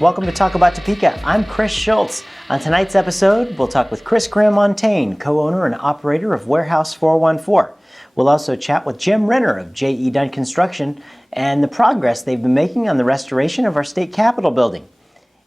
Welcome to Talk About Topeka. I'm Chris Schultz. On tonight's episode, we'll talk with Chris Grandmontagne, co-owner and operator of Warehouse 414. We'll also chat with Jim Rinner of JE Dunn Construction and the progress they've been making on the restoration of our state capitol building.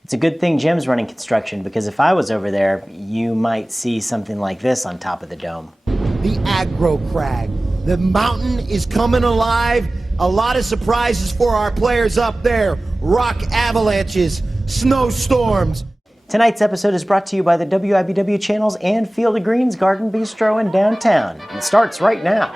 It's a good thing Jim's running construction, because if I was over there, you might see something like this on top of the dome. The aggro crag. The mountain is coming alive. A lot of surprises for our players up there. Rock avalanches, snowstorms. Tonight's episode is brought to you by the WIBW channels and Field of Greens Garden Bistro in downtown. It starts right now.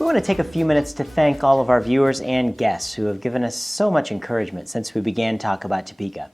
We want to take a few minutes to thank all of our viewers and guests who have given us so much encouragement since we began Talk About Topeka.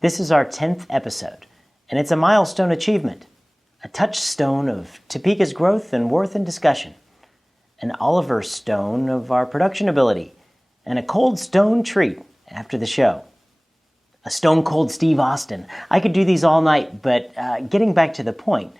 This is our 10th episode, and it's a milestone achievement, a touchstone of Topeka's growth and worth and discussion, an Oliver Stone of our production ability, and a cold stone treat after the show. A stone cold Steve Austin. I could do these all night, but getting back to the point,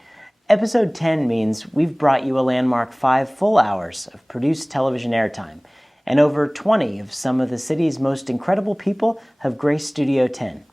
episode 10 means we've brought you a landmark 5 full hours of produced television airtime, and over 20 of some of the city's most incredible people have graced Studio 10.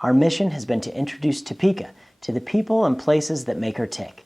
Our mission has been to introduce Topeka to the people and places that make her tick.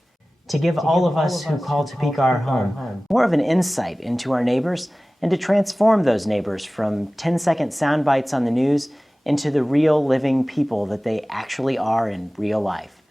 To give all of us who call Topeka our home more of an insight into our neighbors, and to transform those neighbors from 10-second sound bites on the news into the real living people that they actually are in real life.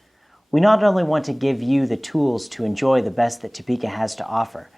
We not only want to give you the tools to enjoy the best that Topeka has to offer,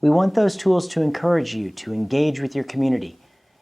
we want those tools to encourage you to engage with your community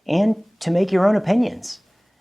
and to make your own opinions.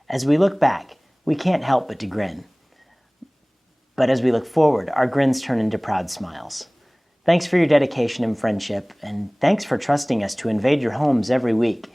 As we look back, we can't help but to grin. But as we look forward, our grins turn into proud smiles. Thanks for your dedication and friendship, and thanks for trusting us to invade your homes every week.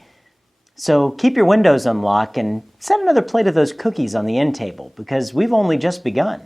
So keep your windows unlocked and set another plate of those cookies on the end table, because we've only just begun.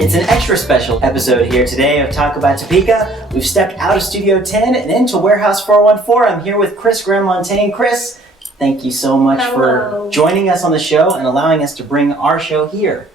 It's an extra special episode here today of Talk About Topeka. We've stepped out of Studio 10 and into Warehouse 414. I'm here with Chris Grandmontagne. Chris, thank you so much for joining us on the show and allowing us to bring our show here.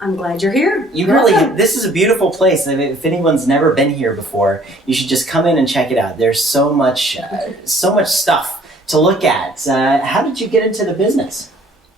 I'm glad you're here. This is a beautiful place. I mean, if anyone's never been here before, you should just come in and check it out. There's so much stuff to look at. How did you get into the business?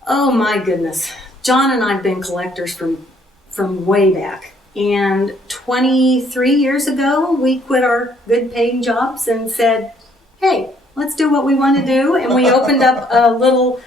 Oh my goodness. John and I have been collectors from way back. And 23 years ago, we quit our good paying jobs and said, hey, let's do what we want to do. And we opened up a little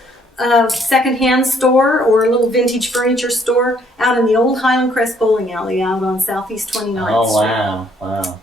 secondhand store, or a little vintage furniture store out in the old Highland Crest bowling alley out on Southeast 29th Street. Oh, wow.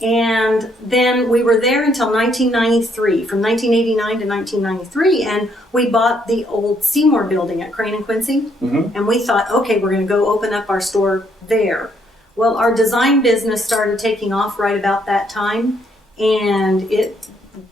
And then we were there until 1993, from 1989 to 1993, and we bought the old Seymour building at Crane and Quincy, and we thought, okay, we're going to go open up our store there. Well, our design business started taking off right about that time, and it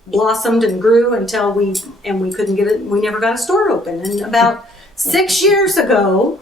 blossomed and grew until we couldn't get it. We never got a store open. And about 6 years ago,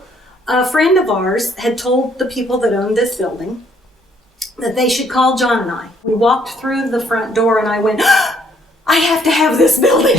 a friend of ours had told the people that owned this building that they should call John and I. We walked through the front door and I went, I have to have this building.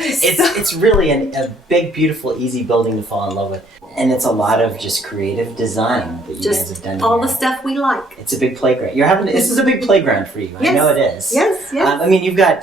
It's really a big, beautiful, easy building to fall in love with. And it's a lot of just creative design that you guys have done. All the stuff we like. It's a big playground. This is a big playground for you. Yes. I know it is. Yes. I mean, you've got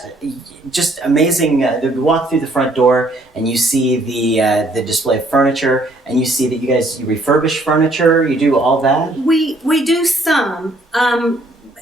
just amazing. You walk through the front door and you see the display of furniture, and you see that you refurbish furniture. You do all that. We do some.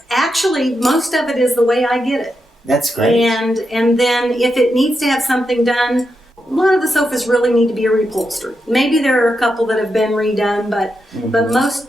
Actually, most of it is the way I get it. That's great. And then if it needs to have something done, a lot of the sofas really need to be reupholstered. Maybe there are a couple that have been redone, but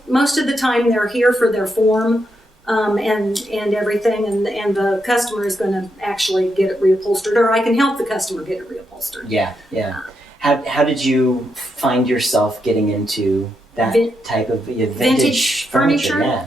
most of the time they're here for their form and everything, and the customer is going to actually get it reupholstered, or I can help the customer get it reupholstered. Yeah. How did you find yourself getting into that type of vintage furniture? Yeah.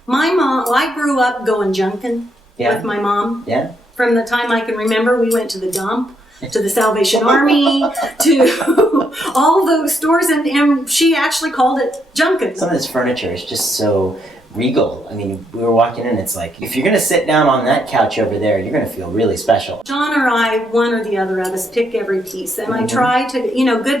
My mom, I grew up going junking with my mom. Yeah. From the time I can remember, we went to the dump, to the Salvation Army, to all those stores, and she actually called it junking. Some of this furniture is just so regal. I mean, we were walking in, it's like, if you're going to sit down on that couch over there, you're going to feel really special. John or I, one or the other of us, pick every piece. And I try to, good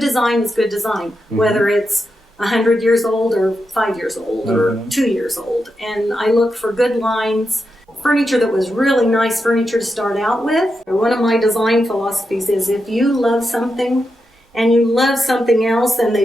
design is good design, whether it's 100 years old or 5 years old or 2 years old. And I look for good lines, furniture that was really nice furniture to start out with. One of my design philosophies is if you love something and you love something else and they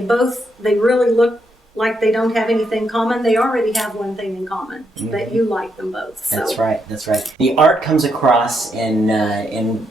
really look like they don't have anything common, they already have one thing in common, that you like them both. So. That's right. The art comes across in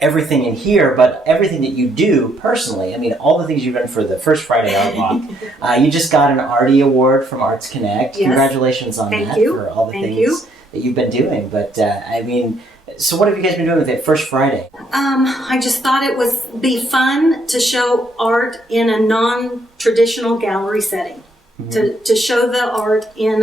everything in here, but everything that you do personally. I mean, all the things you've done for the First Friday Art Walk. You just got an Artie Award from Arts Connect. Yes. Congratulations on Thank that you. for all the Thank things you. that you've been doing. But I mean, so what have you guys been doing with it First Friday? I just thought it would be fun to show art in a non-traditional gallery setting, to show the art in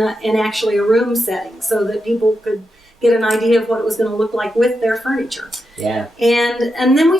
actually a room setting, so that people could get an idea of what it was going to look like with their furniture. Yeah. And then we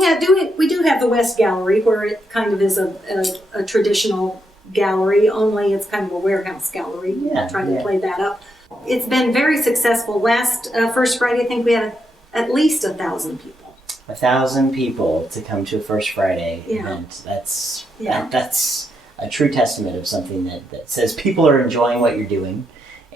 do have the West Gallery, where it kind of is a traditional gallery, only it's kind of a warehouse gallery. Yeah, Trying to play that up. It's been very successful. Last First Friday, I think we had at least 1,000 people. 1,000 people to come to a First Friday Yeah. event. That's Yeah. that's a true testament of something that says people are enjoying what you're doing.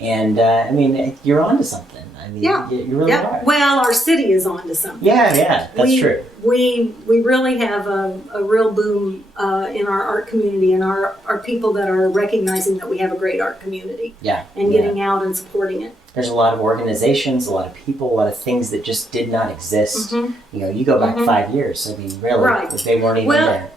And I mean, you're onto something. I mean, Yeah. you really are. Well, our city is on to something. Yeah, that's true. We really have a real boom in our art community, and our people that are recognizing that we have a great art community. Yeah. And getting out and supporting it. There's a lot of organizations, a lot of people, a lot of things that just did not exist. You go back 5 years. I mean, really, Right. they weren't even there.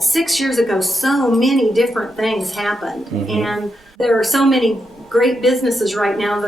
6 years ago, so many different things happened, and there are so many great businesses right now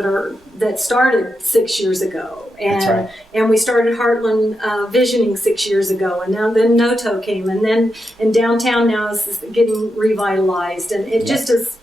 that started 6 years ago. And, That's right. And we started Heartland Visioning 6 years ago, and now then Noto came, and downtown now is getting revitalized, and it just is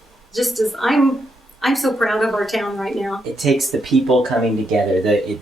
I'm so proud of our town right now. It takes the people coming together, the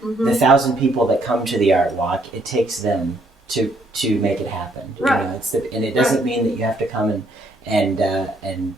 1,000 people that come to the art walk. It takes them to make it happen. Right. And it doesn't mean that you have to come and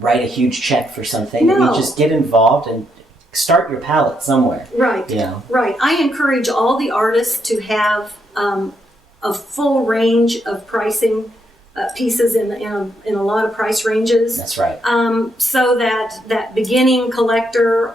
write a huge check for something. No. You just get involved and start your palette somewhere. Right. Right. I encourage all the artists to have a full range of pricing pieces in a lot of price ranges. That's right. So that beginning collector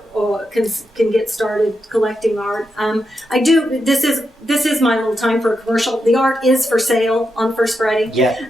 can get started collecting art. I do. This is my little time for a commercial. The art is for sale on First Friday. Yeah.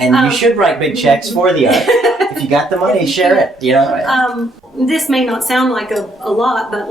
And you should write big checks for the art. If you got the money, share it. This may not sound like a lot, but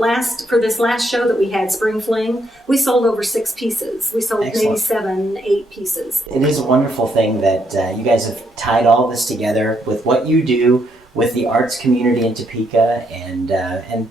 for this last show that we had, Spring Fling, we sold over 6 pieces. We sold maybe Excellent. 7-8 pieces. It is a wonderful thing that you guys have tied all this together with what you do with the arts community in Topeka, and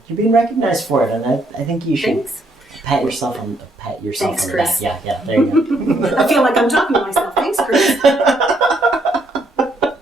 you're being recognized for it. And I think you should Thanks. pat yourself on Thanks, the Chris. back. Yeah, there you go. I feel like I'm talking to myself. Thanks, Chris.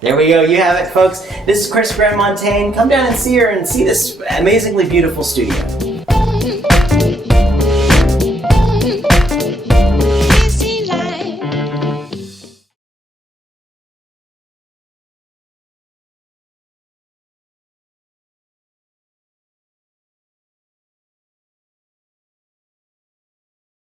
There we go. You have it, folks. This is Chris Grandmontagne. Come down and see her and see this amazingly beautiful studio.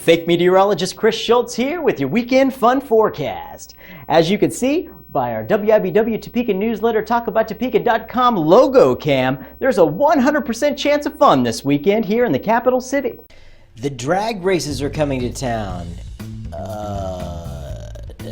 Fake meteorologist Chris Schultz here with your weekend fun forecast. As you can see by our WIBW Topeka newsletter talkabouttopeka.com logo cam, there's a 100% chance of fun this weekend here in the capital city. The drag races are coming to town.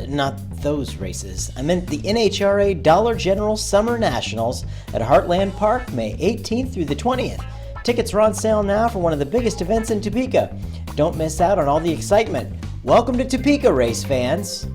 Not those races. I meant the NHRA Dollar General Summer Nationals at Heartland Park, May 18th through the 20th. Tickets are on sale now for one of the biggest events in Topeka. Don't miss out on all the excitement. Welcome to Topeka, race fans.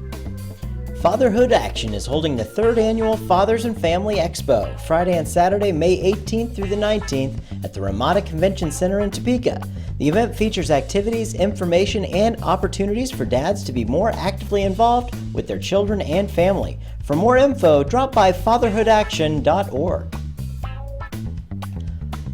Fatherhood Action is holding the 3rd annual Fathers and Family Expo, Friday and Saturday, May 18th through the 19th at the Ramada Convention Center in Topeka. The event features activities, information, and opportunities for dads to be more actively involved with their children and family. For more info, drop by fatherhoodaction.org.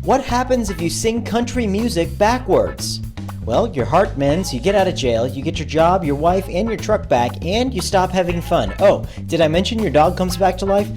What happens if you sing country music backwards? Well, your heart mends, you get out of jail, you get your job, your wife, and your truck back, and you stop having fun. Oh, did I mention your dog comes back to life?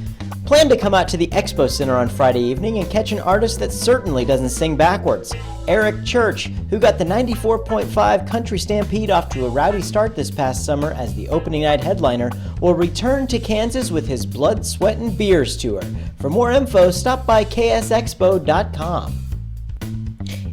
Plan to come out to the Expo Center on Friday evening and catch an artist that certainly doesn't sing backwards. Eric Church, who got the 94.5 Country Stampede off to a rowdy start this past summer as the opening night headliner, will return to Kansas with his Blood, Sweat, and Beers tour. For more info, stop by ksexpo.com.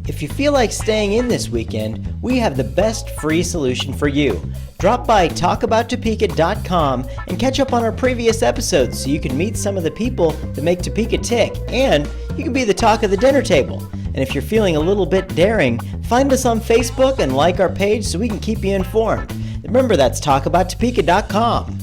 If you feel like staying in this weekend, we have the best free solution for you. Drop by talkabouttopeka.com and catch up on our previous episodes so you can meet some of the people that make Topeka tick, and you can be the talk of the dinner table. And if you're feeling a little bit daring, find us on Facebook and like our page so we can keep you informed. Remember, that's talkabouttopeka.com.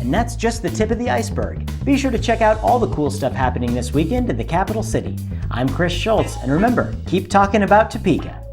And that's just the tip of the iceberg. Be sure to check out all the cool stuff happening this weekend in the capital city. I'm Chris Schultz, and remember, keep talking about Topeka.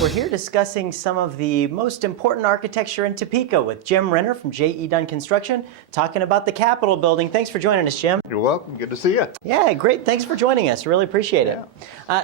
We're here discussing some of the most important architecture in Topeka with Jim Rinner from JE Dunn Construction, talking about the Capitol building. Thanks for joining us, Jim. You're welcome. Good to see you. Yeah, great. Thanks for joining us. Really appreciate it.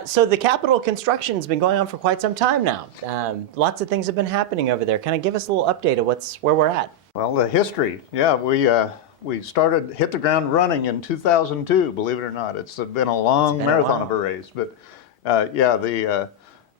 So the Capitol construction's been going on for quite some time now. Lots of things have been happening over there. Kind of give us a little update of where we're at. Well, the history. Yeah, we started, hit the ground running in 2002, believe it or not. It's been a long marathon of a race. But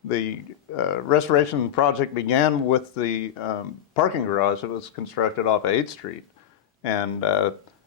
the restoration project began with the parking garage that was constructed off 8th Street. And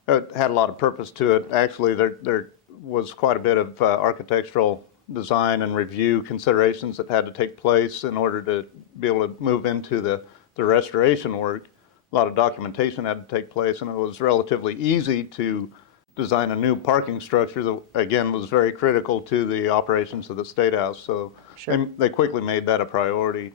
it had a lot of purpose to it. Actually, there was quite a bit of architectural design and review considerations that had to take place in order to be able to move into the restoration work. A lot of documentation had to take place, and it was relatively easy to design a new parking structure that, again, was very critical to the operations of the State House. So sure. They quickly made that a priority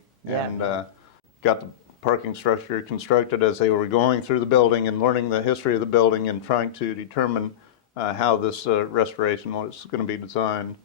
and got the parking structure constructed as they were going through the building and learning the history of the building and trying to determine how this restoration was going to be designed.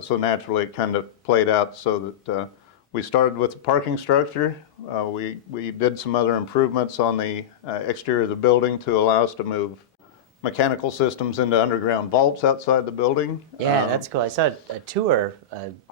So naturally it kind of played out so that we started with the parking structure. We did some other improvements on the exterior of the building to allow us to move mechanical systems into underground vaults outside the building. Yeah, that's cool. I saw a tour.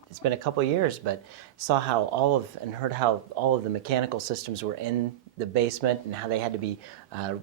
It's been a couple of years, but saw heard how all of the mechanical systems were in the basement and how they had to be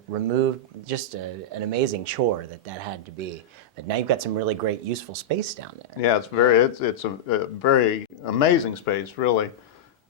removed. Just an amazing chore that had to be. But now you've got some really great, useful space down there. Yeah, it's a very amazing space, really.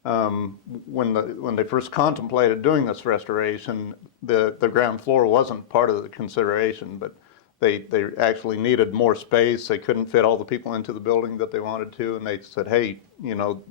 When they first contemplated doing this restoration, the ground floor wasn't part of the consideration, but they actually needed more space. They couldn't fit all the people into the building that they wanted to, and they said, hey,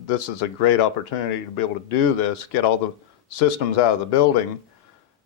this is a great opportunity to be able to do this, get all the systems out of the building,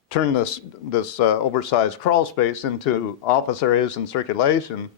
turn this oversized crawl space into office areas and circulation.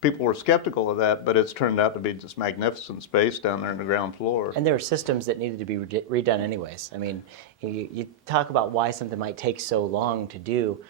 People were skeptical of that, but it's turned out to be just magnificent space down there in the ground floor. And there were systems that needed to be redone anyways. I mean, you talk about why something might take so long to do.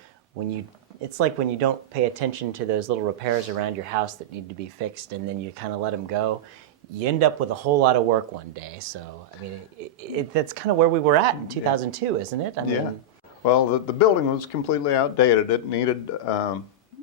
It's like when you don't pay attention to those little repairs around your house that need to be fixed, and then you kind of let them go. You end up with a whole lot of work one day. So, I mean, that's kind of where we were at in 2002, isn't it? I mean, well, the building was completely outdated. It needed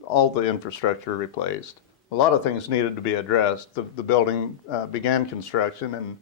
all the infrastructure replaced. A lot of things needed to be addressed. The building began construction, and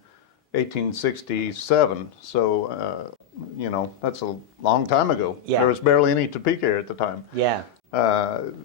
1867. So, you know, that's a long time ago. Yeah. There was barely any Topeka here at the time. Yeah.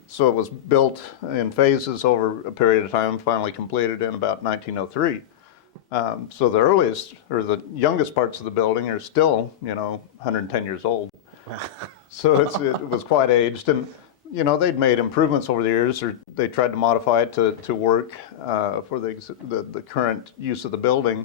So it was built in phases over a period of time, finally completed in about 1903. So the earliest or the youngest parts of the building are still, you know, 110 years old. So it was quite aged, and you know they'd made improvements over the years, or they tried to modify it to work for the current use of the building.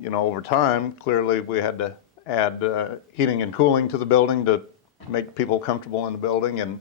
You know, over time, clearly we had to add heating and cooling to the building to make people comfortable in the building, and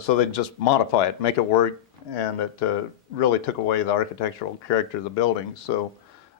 so they'd just modify it, make it work, and it really took away the architectural character of the building. So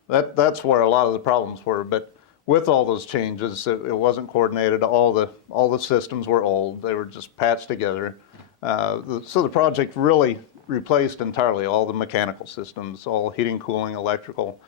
that's where a lot of the problems were. But with all those changes, it wasn't coordinated. All the systems were old. They were just patched together. So the project really replaced entirely all the mechanical systems, all heating, cooling, electrical,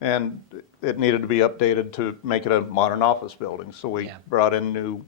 and it needed to be updated to make it a modern office building. So we brought in new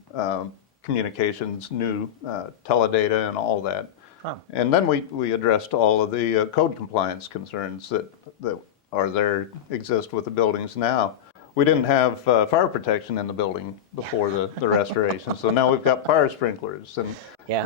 communications, new teledata, and all that. And then we addressed all of the code compliance concerns that are there, exist with the buildings now. We didn't have fire protection in the building before the restoration, so now we've got fire sprinklers, and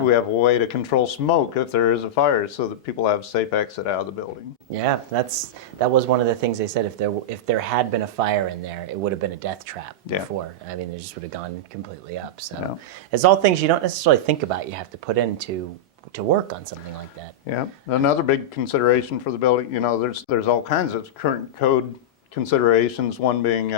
we have a way to control smoke if there is a fire, so that people have safe exit out of the building. Yeah, that was one of the things they said. If there had been a fire in there, it would have been a death trap before. I mean, it just would have gone completely up. So it's all things you don't necessarily think about. You have to put into to work on something like that. Yeah. Another big consideration for the building, you know, there's all kinds of current code considerations, one being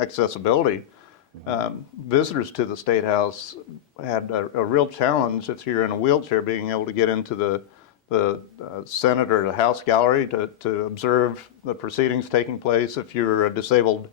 accessibility. Visitors to the State House had a real challenge if you're in a wheelchair being able to get into the Senate or the House gallery to observe the proceedings taking place. If you're a disabled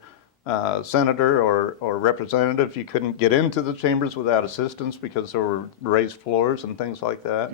senator or representative, you couldn't get into the chambers without assistance because there were raised floors and things like that.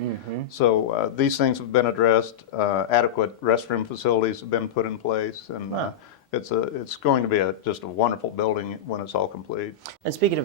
So these things have been addressed. Adequate restroom facilities have been put in place, and it's going to be just a wonderful building when it's all complete. And speaking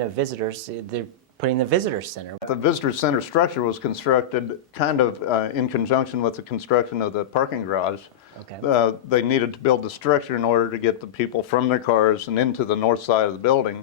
of visitors, they're putting the visitor center. The visitor center structure was constructed kind of in conjunction with the construction of the parking garage. Okay. They needed to build the structure in order to get the people from their cars and into the north side of the building.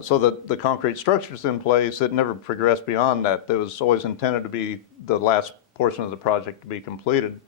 So that the concrete structure's in place. It never progressed beyond that. It was always intended to be the last portion of the project to be completed.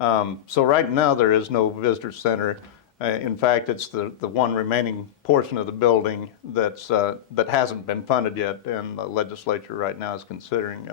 So right now there is no visitor center. In fact, it's the one remaining portion of the building that hasn't been funded yet, and the legislature right now is considering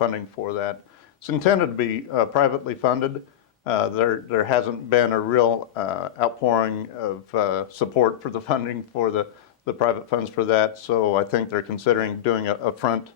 funding for that. It's intended to be privately funded. There hasn't been a real outpouring of support for the funding for the private funds for that, so I think they're considering doing a front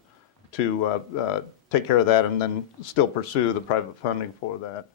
to take care of that and then still pursue the private funding for that.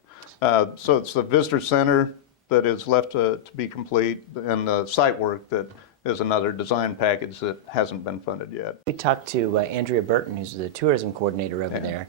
So it's the visitor center that is left to be complete, and the site work that is another design package that hasn't been funded yet. We talked to Andrea Burton, who's the tourism coordinator over there,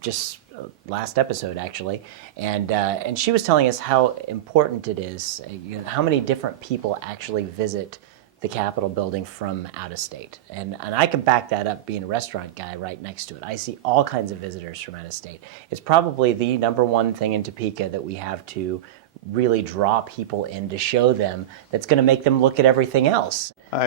just last episode actually, and she was telling us how important it is, you know, how many different people actually visit the Capitol building from out of state. And I can back that up being a restaurant guy right next to it. I see all kinds of visitors from out of state. It's probably the number one thing in Topeka that we have to really draw people in to show them that's going to make them look at everything else. I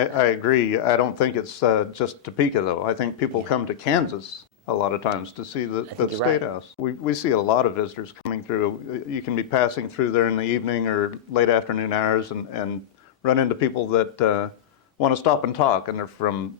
agree. I don't think it's just Topeka though. I think people come to Kansas a lot of times to see the State House. We see a lot of visitors coming through. You can be passing through there in the evening or late afternoon hours and run into people that want to stop and talk, and they're from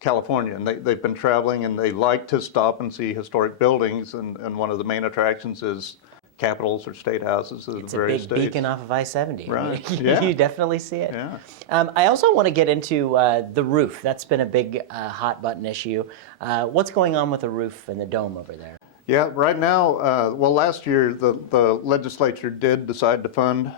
California, and they've been traveling, and they like to stop and see historic buildings, and one of the main attractions is capitals or state houses of the various states. It's a big beacon off of I-70. Right. You definitely see it. Yeah. I also want to get into the roof. That's been a big hot button issue. What's going on with the roof and the dome over there? Yeah, right now, well, last year the legislature did decide to fund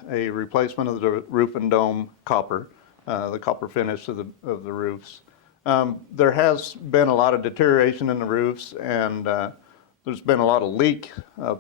a replacement of the roof and dome copper, the copper finish of the roofs. There has been a lot of deterioration in the roofs, and there's been a lot of leak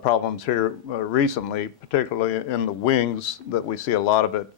problems here recently, particularly in the wings that we see a lot of it.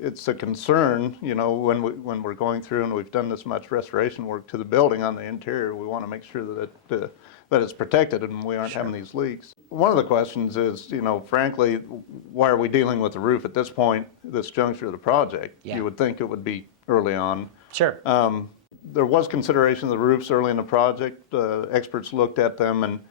It's a concern, you know, when we're going through and we've done this much restoration work to the building on the interior, we want to make sure that it's protected and we aren't having these leaks. one of the questions is, frankly, why are we dealing with the roof at this point, this juncture of the project? Yeah. You would think it would be early on. Sure. There was consideration of the roofs early in the project. Experts looked at them,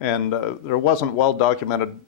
and there wasn't well-documented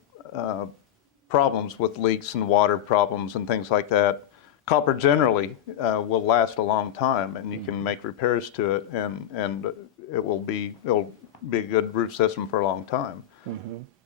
problems with leaks and water problems and things like that. Copper generally will last a long time, and you can make repairs to it, and it'll be a good roof system for a long time.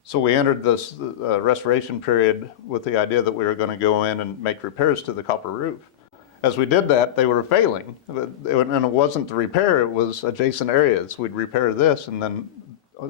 So we entered this restoration period with the idea that we were going to go in and make repairs to the copper roof. As we did that, they were failing, and it wasn't the repair, it was adjacent areas. We'd repair this, and then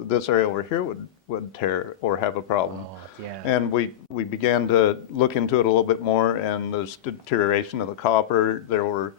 this area over here would tear or have a problem. Oh, yeah. And we began to look into it a little bit more, and there's deterioration of the copper. There were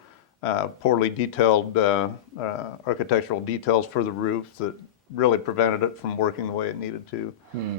poorly detailed architectural details for the roof that really prevented it from working the way it needed to.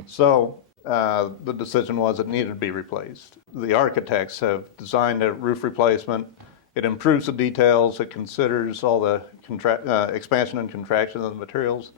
So the decision was it needed to be replaced. The architects have designed a roof replacement. It improves the details. It considers all the expansion and contraction of the materials.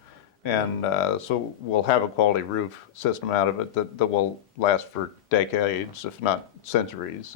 And so we'll have a quality roof system out of it that will last for decades, if not centuries.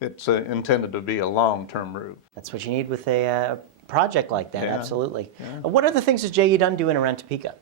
It's intended to be a long-term roof. That's what you need with a project like that, Yeah. Absolutely. What other things is JE Dunn doing around Topeka?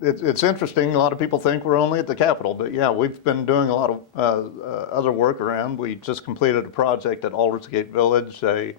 It's interesting. A lot of people think we're only at the Capitol, but yeah, we've been doing a lot of other work around. We just completed a project at Aldersgate Village, a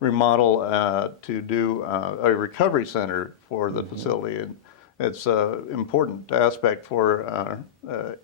remodel to do a recovery center for the facility. And it's an important aspect for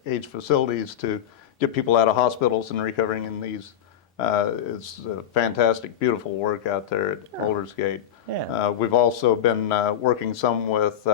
aged facilities to get people out of hospitals and recovering in these. It's a fantastic, beautiful work out there at Aldersgate. Yeah. We've also been working some with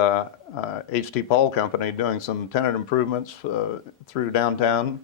H.T. Paul Company, doing some tenant improvements through downtown.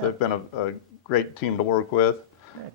They've been a great team to work with.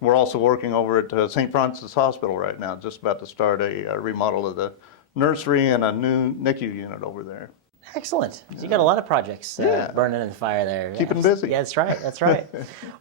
We're also working over at St. Francis Hospital right now, just about to start a remodel of the nursery and a new NICU unit over there. Excellent. So you got a lot of projects burning in the fire there. Keeping busy. Yeah, that's right. That's right.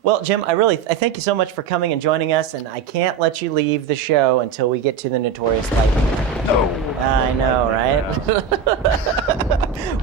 Well, Jim, I thank you so much for coming and joining us, and I can't let you leave the show until we get to the notorious lightning round. Oh, I know, right?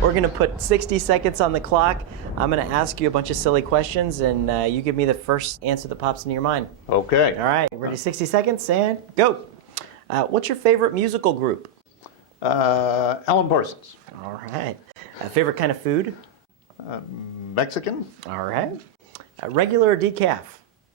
We're going to put 60 seconds on the clock. I'm going to ask you a bunch of silly questions, and you give me the first answer that pops into your mind. Okay. All right. Ready? 60 seconds, and go. What's your favorite musical group? Alan Parsons. All right. Favorite kind of food? Mexican? All right. Regular or decaf?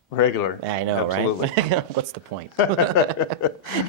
Regular. I know, Absolutely. right? What's the point?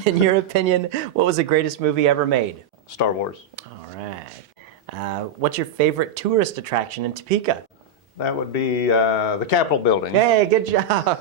In your opinion, what was the greatest movie ever made? Star Wars. All right. What's your favorite tourist attraction in Topeka? That would be the Capitol building. Hey, good job.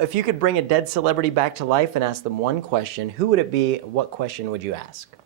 If you could bring a dead celebrity back to life and ask them one question, who would it be? What question would you ask?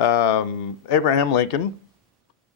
Abraham Lincoln,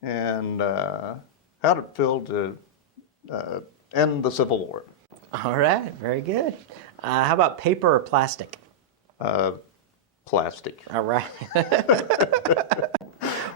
and how did it feel to end the Civil War? All right, very good. How about paper or plastic? Plastic. All right. That's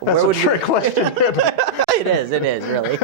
a trick question. It is, really.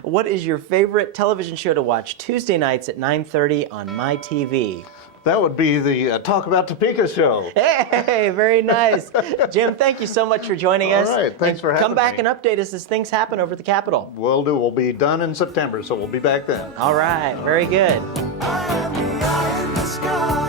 What is your favorite television show to watch Tuesday nights at 9:30 on MyTV? That would be the Talk About Topeka show. Hey, very nice. Jim, thank you so much for joining us. All right, thanks for having me. Come back and update us as things happen over at the Capitol. Will do. We'll be done in September, so we'll be back then. All right, very good. I am the eye in the sky.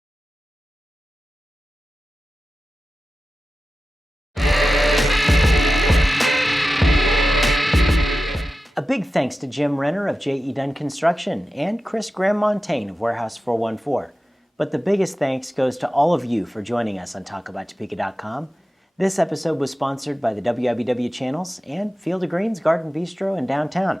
big thanks to Jim Rinner of JE Dunn Construction and Chris Grandmontagne of Warehouse 414. But the biggest thanks goes to all of you for joining us on TalkAboutTopeka.com. This episode was sponsored by the WIBW channels and Field of Greens Garden Bistro in downtown.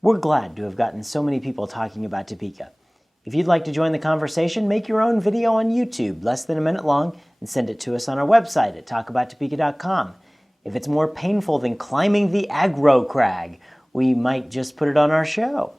We're glad to have gotten so many people talking about Topeka. If you'd like to join the conversation, make your own video on YouTube, less than a minute long, and send it to us on our website at TalkAboutTopeka.com. If it's more painful than climbing the aggro crag, we might just put it on our show.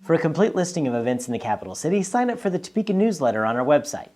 For a complete listing of events in the capital city, sign up for the Topeka newsletter on our website.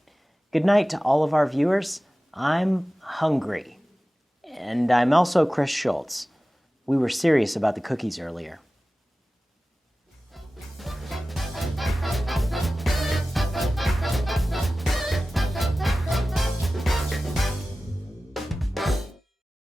Good night to all of our viewers. I'm hungry. And I'm also Chris Schultz. We were serious about the cookies earlier.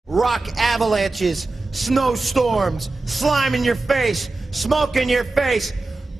Rock avalanches, snowstorms, slime in your face, smoke in your face,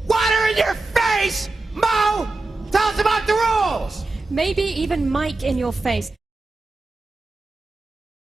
water in your face! Mo, tell us about the rules! Maybe even Mike in your face.